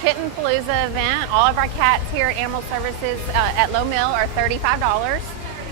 Kittenpalooza event. All of our cats here at Animal Services at Lowe Mill are $35.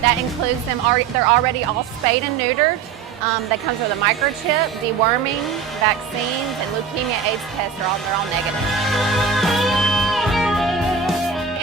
That includes them, they're already all spayed and neutered. That comes with a microchip, deworming, vaccines, and leukemia AIDS tests. They're all negative.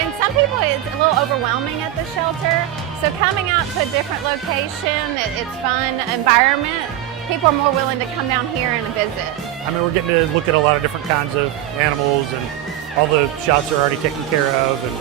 And some people, it's a little overwhelming at the shelter. So coming out to a different location, it's fun environment. People are more willing to come down here and visit. I mean, we're getting to look at a lot of different kinds of animals, and all the shots are already taken care of, and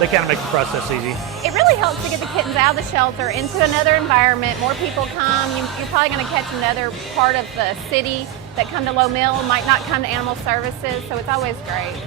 they kind of make the process easy. It really helps to get the kittens out of the shelter into another environment. More people come. You're probably going to catch another part of the city that come to Lowe Mill, might not come to Animal Services, so it's always great.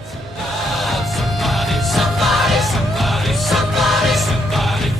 Somebody,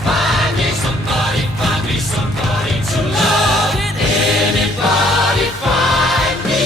find me somebody to love. Anybody find me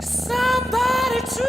somebody to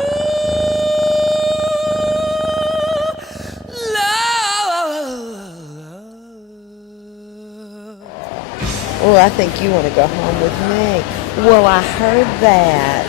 Oh, I think you want to go home with me. Well, I heard that.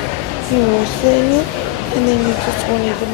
You were singing, and then you just wanted to